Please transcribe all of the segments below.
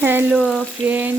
Hello friend,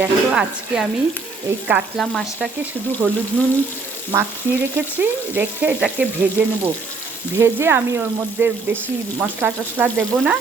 দেখো আজকে আমি এই কাতলা মাছটাকে শুধু হলুদ নুন মাখিয়ে রেখে এটাকে ভেজে নেব। ভেজে আমি ওর মধ্যে বেশি মশলা টশলা দেবো না।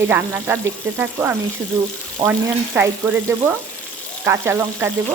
এই রান্নাটা দেখতে থাকো। আমি শুধু অনিয়ন ফ্রাই করে দেব, কাঁচা লঙ্কা দেব,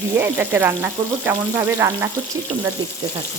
দিয়ে এটাকে রান্না করব। কেমনভাবে রান্না করছি তোমরা দেখতে থাকো।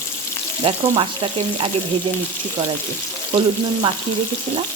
দেখো মাছটাকে আমি আগে ভেজে নিচ্ছি কড়াইতে, হলুদ নুন মাখিয়ে রেখেছিলাম।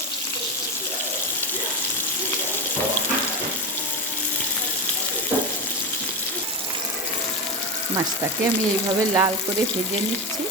মাছটাকে আমি এইভাবে লাল করে ভেজে নিচ্ছি।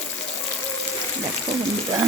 দেখো বন্ধুরা,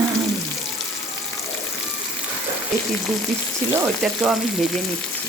এটি 2 পিস ছিল, ওইটাকেও আমি ভেজে নিচ্ছি।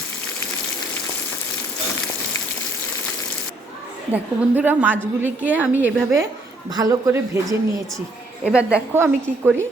দেখো বন্ধুরা, মাছগুলিকে আমি এভাবে ভালো করে ভেজে নিয়েছি। এবার দেখো আমি কি করি।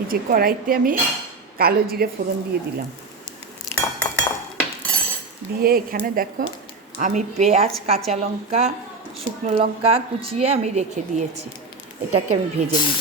এই যে কড়াইতে আমি কালো জিরে ফোড়ন দিয়ে দিলাম। দিয়ে এখানে দেখো আমি পেঁয়াজ, কাঁচা লঙ্কা, শুকনো লঙ্কা কুচিয়ে আমি রেখে দিয়েছি। এটাকে আমি ভেজে নিব।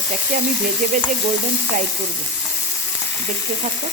এটাকে আমি ভেজে ভেজে গোল্ডেন ফ্রাই করব, দেখতে থাকো।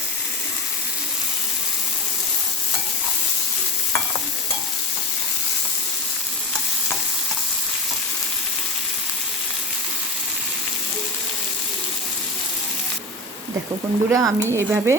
দেখো বন্ধুরা, আমি এইভাবে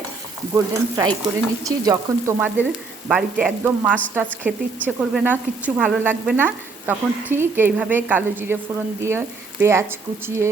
গোল্ডেন ফ্রাই করে নিচ্ছি। যখন তোমাদের বাড়িতে একদম মাছ টাছ খেতে ইচ্ছে করবে না, কিচ্ছু ভালো লাগবে না, তখন ঠিক এইভাবে কালো জিরে ফোড়ন দিয়ে পেঁয়াজ কুচিয়ে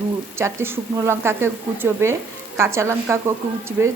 2-4টে শুকনো লঙ্কাকে কুচোবে, কাঁচা লঙ্কাকেও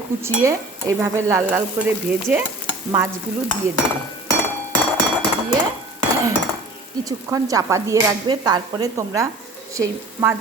কুচিয়ে এইভাবে লাল লাল করে ভেজে মাছগুলো দিয়ে দেবে। দিয়ে কিছুক্ষণ চাপা দিয়ে রাখবে। তারপরে তোমরা সেই মাছ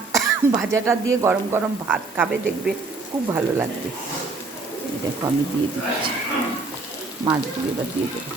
ভাজাটা দিয়ে গরম গরম ভাত খাবে, দেখবে খুব ভালো লাগবে। দেখো আমি দিয়ে দিচ্ছি মাছগুলো, এবার দিয়ে দেবো।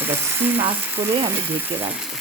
এবার সিম আঁচ করে আমি ঢেকে রাখবো।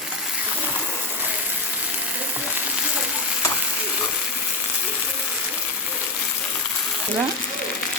এবার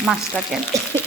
মাছটাকে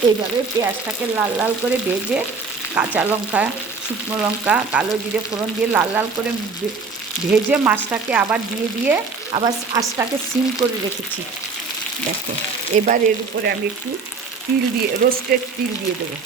এইভাবে পেঁয়াজটাকে লাল লাল করে ভেজে, কাঁচা লঙ্কা, শুকনো লঙ্কা, কালো জিরে ফোড়ন দিয়ে লাল লাল করে ভেজে মাছটাকে আবার দিয়ে আবার আঁচটাকে সিম করে রেখেছি। দেখো এবার এর উপরে আমি একটু রোস্টেড তিল দিয়ে দেবো।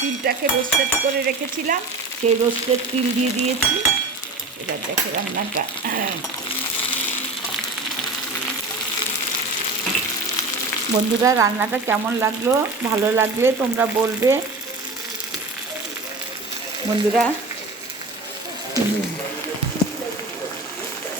তিলটাকে রোস্টেড করে রেখেছিলাম, সেই রোস্টেড তিল দিয়ে দিয়েছি। এবার দেখো রান্নাটা। বন্ধুরা, রান্নাটা কেমন লাগলো, ভালো লাগলে তোমরা বলবে। বন্ধুরা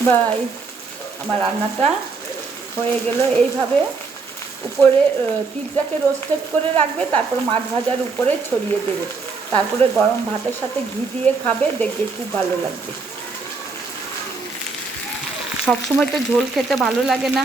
বাই। আমার রান্নাটা হয়ে গেল। এইভাবে উপরে তিলটাকে রোস্টেড করে রাখবে, তারপর মাছ ভাজার উপরে ছড়িয়ে দেবে। তারপরে গরম ভাতের সাথে ঘি দিয়ে খাবে, দেখবে খুব ভালো লাগবে। সবসময় তো ঝোল খেতে ভালো লাগে না,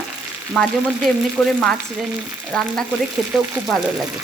মাঝে মধ্যে এমনি করে মাছ রান্না করে খেতেও খুব ভালো লাগে।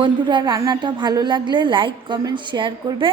বন্ধুরা, রান্নাটা ভালো লাগলে লাইক, কমেন্ট, শেয়ার করবে,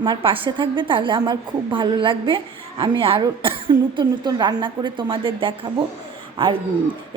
আমার পাশে থাকবে, তাহলে আমার খুব ভালো লাগবে। আমি আরও নতুন নতুন রান্না করে তোমাদের দেখাবো। আর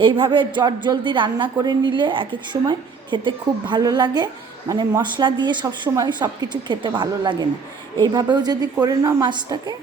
এইভাবে জলদি রান্না করে নিলে এক এক সময় খেতে খুব ভালো লাগে। মানে মশলা দিয়ে সব সময় সব কিছু খেতে ভালো লাগে না। এইভাবেও যদি করে নাও মাছটাকে,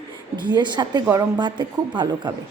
ঘিয়ের সাথে গরম ভাতে খুব ভালো খাবে।